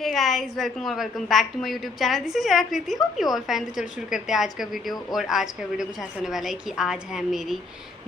हे guys, welcome और welcome back to my YouTube channel. This is Aakriti. Hope you all fine. तो चलो शुरू करते हैं आज का वीडियो। और आज का वीडियो कुछ ऐसा होने वाला है कि आज है मेरी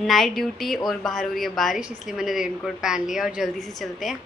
नाइट ड्यूटी और बाहर हो रही है बारिश, इसलिए मैंने रेनकोट पहन लिया और जल्दी से चलते हैं।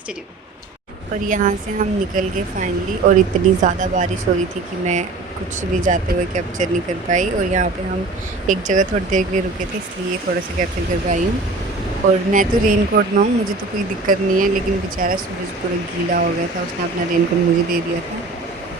Stay tuned. और यहाँ से हम निकल गए फाइनली, और इतनी ज़्यादा बारिश हो रही थी कि मैं कुछ भी जाते हुए कैप्चर नहीं कर पाई। और यहाँ पे हम एक जगह थोड़ी देर के लिए रुके थे, इसलिए थोड़ा सा कैप्चर कर पाई हूँ। और मैं तो रेनकोट में हूँ, मुझे तो कोई दिक्कत नहीं है, लेकिन बेचारा सूरज पूरा गीला हो गया था, उसने अपना रेनकोट मुझे दे दिया था।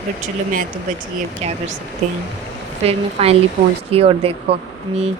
बट चलो मैं तो बच गई, अब क्या कर सकते हैं। फिर मैं फाइनली पहुँच गई और देखो मैं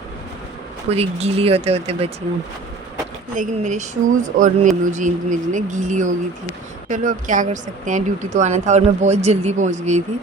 पूरी गीली होते होते बची हूँ, लेकिन मेरे शूज़ और मेरी जीन्स मेरी ना गीली हो गई थी। चलो अब क्या कर सकते हैं, ड्यूटी तो आना था और मैं बहुत जल्दी पहुँच गई थी।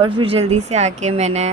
और फिर जल्दी से आके मैंने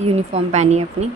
यूनिफॉर्म पहनी अपनी।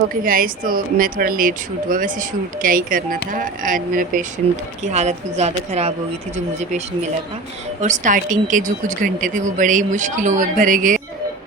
ओके गाइस, तो मैं थोड़ा लेट शूट हुआ। वैसे शूट क्या ही करना था, आज मेरा पेशेंट की हालत कुछ ज़्यादा ख़राब हो गई थी जो मुझे पेशेंट मिला था। और स्टार्टिंग के जो कुछ घंटे थे वो बड़े ही मुश्किलों में भरे गए।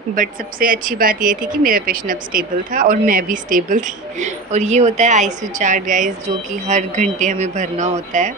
बट सबसे अच्छी बात ये थी कि मेरा पेशेंट अब स्टेबल था और मैं भी स्टेबल थी। और ये होता है आईसीयू चार्ट गाइस, जो कि हर घंटे हमें भरना होता है,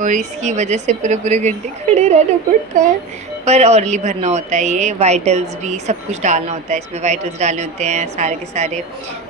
और इसकी वजह से पूरे पूरे घंटे खड़े रहना पड़ता है। पर औरली भरना होता है, ये वाइटल्स भी सब कुछ डालना होता है इसमें, वाइटल्स डालने होते हैं सारे के सारे,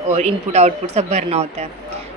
और इनपुट आउटपुट सब भरना होता है।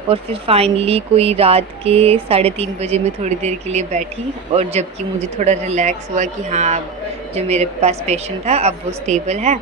और फिर फाइनली कोई रात के 3:30 बजे मैं थोड़ी देर के लिए बैठी, और जबकि मुझे थोड़ा रिलैक्स हुआ कि हाँ अब जो मेरे पास पेशेंट था अब वो स्टेबल है।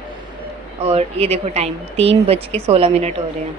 और ये देखो टाइम 3:16 हो रहे हैं,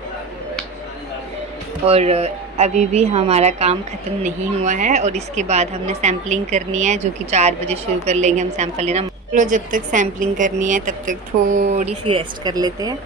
और अभी भी हमारा काम ख़त्म नहीं हुआ है। और इसके बाद हमने सैम्पलिंग करनी है, जो कि 4 बजे शुरू कर लेंगे हम सैंपल लेना। चलो जब तक सैम्पलिंग करनी है तब तक थोड़ी सी रेस्ट कर लेते हैं,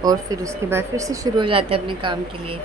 और फिर उसके बाद फिर से शुरू हो जाते हैं अपने काम के लिए।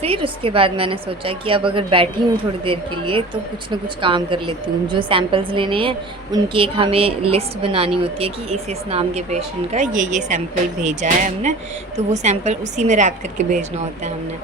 फिर उसके बाद मैंने सोचा कि अब अगर बैठी हूँ थोड़ी देर के लिए तो कुछ ना कुछ काम कर लेती हूँ। जो सैंपल्स लेने हैं उनकी एक हमें लिस्ट बनानी होती है कि इस नाम के पेशेंट का ये सैंपल भेजा है हमने, तो वो सैंपल उसी में रैप करके भेजना होता है हमने।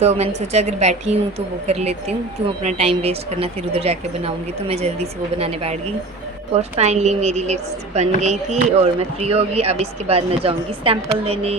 तो मैंने सोचा अगर बैठी हूँ तो वो कर लेती हूँ, क्यों अपना टाइम वेस्ट करना, फिर उधर जाके बनाऊँगी। तो मैं जल्दी से वो बनाने बैठ गई, और फाइनली मेरी लिस्ट बन गई थी और मैं फ्री होगी। अब इसके बाद मैं जाऊँगी सैंपल लेने।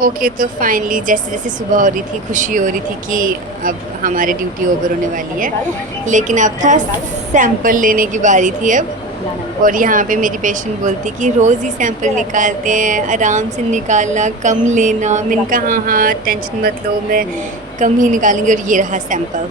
ओके, तो फाइनली जैसे जैसे सुबह हो रही थी खुशी हो रही थी कि अब हमारी ड्यूटी ओवर होने वाली है, लेकिन अब था सैंपल लेने की बारी थी अब। और यहाँ पे मेरी पेशेंट बोलती कि रोज़ ही सैंपल निकालते हैं, आराम से निकालना, कम लेना। मैंने कहा हाँ टेंशन मत लो, मैं कम ही निकालेंगे। और ये रहा सैंपल,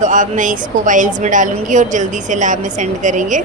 तो अब मैं इसको वाइल्स में डालूँगी और जल्दी से लैब में सेंड करेंगे।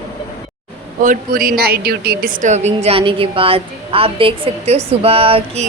और पूरी नाइट ड्यूटी डिस्टर्बिंग जाने के बाद आप देख सकते हो सुबह की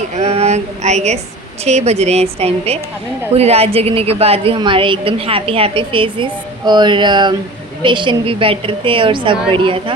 आई गेस 6 बज रहे हैं इस टाइम पे। पूरी रात जगने के बाद भी हमारे एकदम हैप्पी फेसेस, और पेशेंट भी बेटर थे और सब बढ़िया था,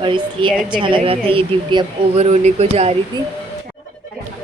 और इसलिए अच्छा लग रहा था। ये ड्यूटी अब ओवर होने को जा रही थी,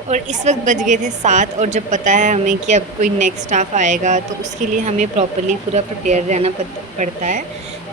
और इस वक्त बज गए थे 7। और जब पता है हमें कि अब कोई नेक्स्ट स्टाफ आएगा तो उसके लिए हमें प्रॉपर्ली पूरा प्रिपेयर रहना पड़ता है।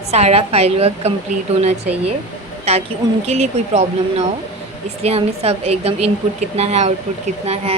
सारा फाइल वर्क कंप्लीट होना चाहिए ताकि उनके लिए कोई प्रॉब्लम ना हो। इसलिए हमें सब एकदम इनपुट कितना है आउटपुट कितना है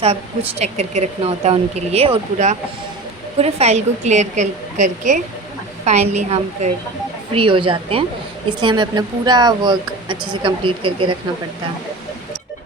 सब कुछ चेक करके रखना होता है उनके लिए, और पूरे फाइल को क्लियर करके फाइनली हम फिर फ्री हो जाते हैं। इसलिए हमें अपना पूरा वर्क अच्छे से कंप्लीट करके रखना पड़ता है।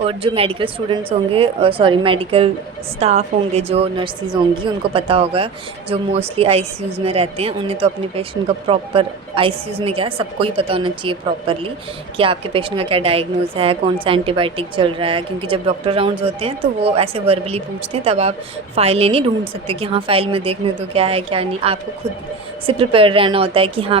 और जो मेडिकल स्टूडेंट्स होंगे, सॉरी मेडिकल स्टाफ होंगे, जो नर्सिस होंगी, उनको पता होगा, जो मोस्टली आईसीयूज़ में रहते हैं उन्हें तो अपने पेशेंट का प्रॉपर, आईसीयूज़ में क्या सबको ही पता होना चाहिए प्रॉपरली कि आपके पेशेंट का क्या डायग्नोज है, कौन सा एंटीबायोटिक चल रहा है। क्योंकि जब डॉक्टर राउंड्स होते हैं तो वो ऐसे वर्बली पूछते हैं, तब आप फाइलें नहीं ढूंढ सकते कि हाँ फाइल में देखने तो क्या है क्या नहीं। आपको खुद से प्रिपेयर रहना होता है कि हाँ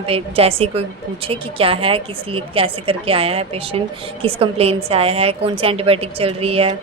पे जैसे कोई पूछे कि क्या है, किस लिए कैसे करके आया है पेशेंट, किस कंप्लेंट से आया है, कौन सी एंटीबायोटिक चल रही है,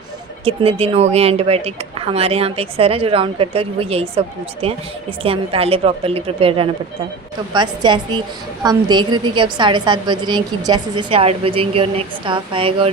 कितने दिन हो गए एंटीबायोटिक। हमारे यहाँ पे एक सर है जो राउंड करते हैं और वो यही सब पूछते हैं, इसलिए हमें पहले प्रॉपरली प्रिपेयर रहना पड़ता है। तो बस जैसे ही हम देख रहे थे कि अब 7:30 बज रहे हैं कि जैसे जैसे 8 बजेंगे और नेक्स्ट स्टाफ आएगा और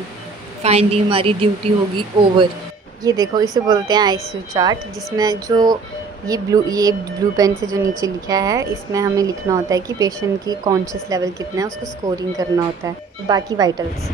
फाइनली हमारी ड्यूटी होगी ओवर। ये देखो इसे बोलते हैं आईसीयू चार्ट, जिसमें जो ये ब्लू पेन से जो नीचे लिखा है इसमें हमें लिखना होता है कि पेशेंट की कॉन्शियस लेवल कितना है, उसको स्कोरिंग करना होता है, बाकी वाइटल्स।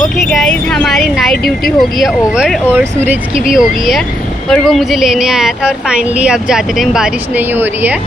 ओके गाइज, हमारी नाइट ड्यूटी हो गई है ओवर, और सूरज की भी हो गई है, और वो मुझे लेने आया था। और फाइनली अब जाते टाइम बारिश नहीं हो रही है,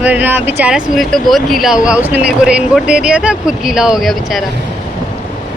वरना बेचारा सूरज तो बहुत गीला हुआ। उसने मेरे को रेनकोट दे दिया था, खुद गीला हो गया बेचारा।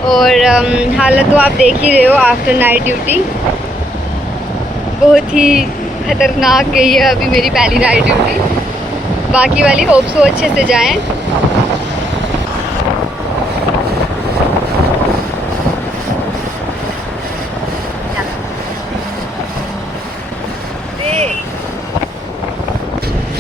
और हालत तो आप देख ही रहे हो आफ्टर नाइट ड्यूटी, बहुत ही ख़तरनाक गई है अभी मेरी पहली नाइट ड्यूटी। बाकी वाली होप्स वो अच्छे से जाएं।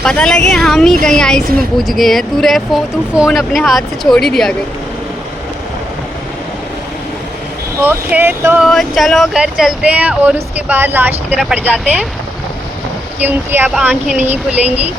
पता लगे हम ही कहीं आइस में पूछ गए हैं। तू फोन अपने हाथ से छोड़ ही दिया कर। ओके, तो चलो घर चलते हैं और उसके बाद लाश की तरह पड़ जाते हैं, क्योंकि अब आंखें नहीं खुलेंगी।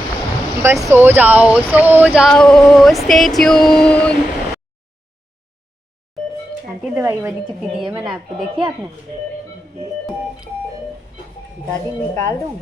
बस सो जाओ, सो जाओ, स्टे ट्यून। आंटी दवाई वाली चिट्ठी दी है मैंने आपको, देखी आपने? दादी निकाल दूँ?